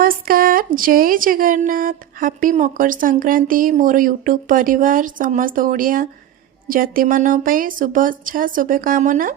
नमस्कार जय जगन्नाथ हैप्पी मकर संक्रांति मोर यूट्यूब परिवार समस्त ओडिया जाति मान शुभेच्छा शुभकामना।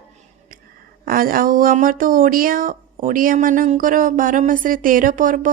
आमर तो ओडिया ओडिया मानकर 12 मासरे 13 पर्व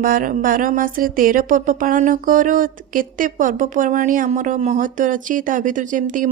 12 मासरे 13 पर्व पालन करूँ। केते पर्वपर्वाणी आमर महत्व अच्छी ता भर जमीक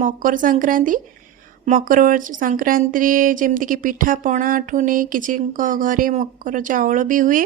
मकर संक्रांति जमीक पिठा पणा ठू नहीं किसी घरे मकर चाउल भी हुए।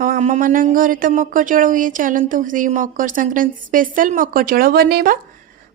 आम मान घरे तो मकर चाउल हुए। चलतु से मकर संक्रांति स्पेशल मकर चाउल बनैबा।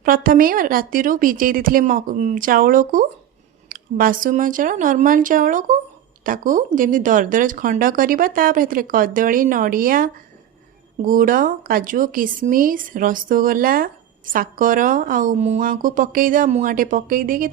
प्रथमे राति भिजई देते चाउल को बासुमा चाउल नॉर्मल चाउल को ताकू जमी दरदर खंड करवा। कदली नड़िया गुड़ काजू किशमिश रसगोला साकर आउ मुआ को पकईद मुआटे पकई देकी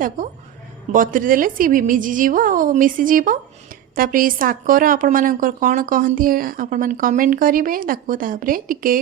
बतुरी देले सी भी मिजिज और मिसीज। तापर ये साकर आपण मानकर कौन कहती आपण मैंने कमेंट करेंगे। टिके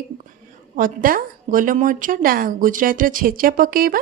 अदा गोलमरीच गुजराती छेचा पकईबा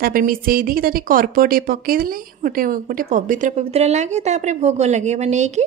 तापर मिसई दी कर्पटे पकईदे गोटे गोटे पवित्र पवित्र लगे। तापर भोग लगेबा नहीं कि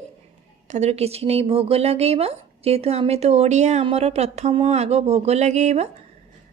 तादर किसी नहीं भोग लगेबा। जेहेतु आमे तो ओडिया आमर प्रथम आग भोग लगेबा।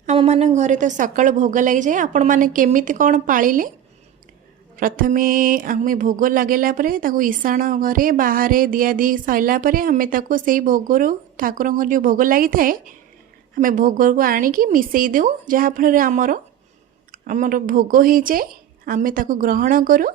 आम मान घरे तो सकाल भोग लगी जाए। आपण मैंने केमिति कौन पालिले प्रथमे आम भोग लगेला ईशाण घरे बाहर दिया दी सैलापर आम से भोगर ठाकुर जो भोग लगी थाए आम भोग को आणिकी मिसई देऊ जहाँफल आमर आमर भोग हो जाए। आम ताको ग्रहण करूँ।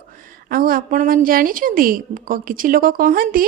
आपण मैंने जानी किसी लोक कहती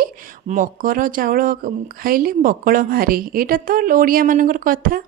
मकर चाउल खाइले बकल भारी यहाँ तो ओडिया मानकर कथा।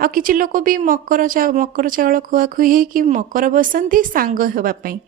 आ किसी लोक भी मकर चाउल खुआखुई कि मकर बसंती सांग होगापाई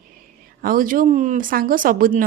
आउ जो सांग सबुदिन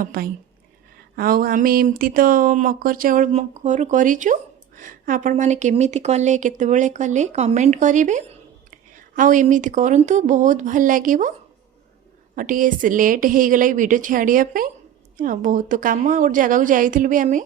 आम एमती तो मकर चाउल मकर करूँ। आपण मैंने केमिति कले केतेबेले कले कमेंट करेंगे। आमती करंतु बहुत भल लगे। टे लेट हो गला वीडियो छाड़ापी बहुत कम गोटे जगह को जाइलु भी आम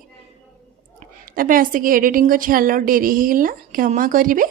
तापर आसिक एडिटिंग छाड़ डेरी होगा क्षमा करेंगे।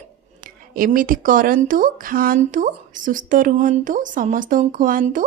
एमिति करंतु खांतु सुस्थ रुहंतु समस्त खुआंतु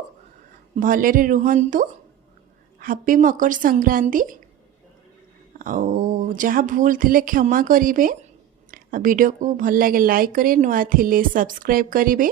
भलरे रुहंतु। हैप्पी मकर संक्रांति। जहाँ भूल थिले क्षमा करेंगे। वीडियो को भल लगे लाइक करें नुआ थिले सब्सक्राइब करेंगे।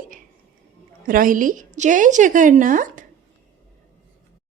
रही जय जगन्नाथ।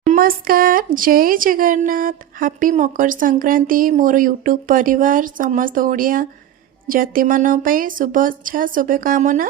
नमस्कार जय जगन्नाथ हैप्पी मकर संक्रांति मोर यूट्यूब परिवार समस्त ओडिया जाति मान शुभेच्छा शुभकामना।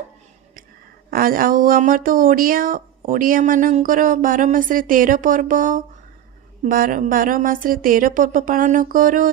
आमर तो ओडिया ओडिया मानकर 12 मासरे 13 पर्व 12 मासरे 13 पर्व पालन करूँ।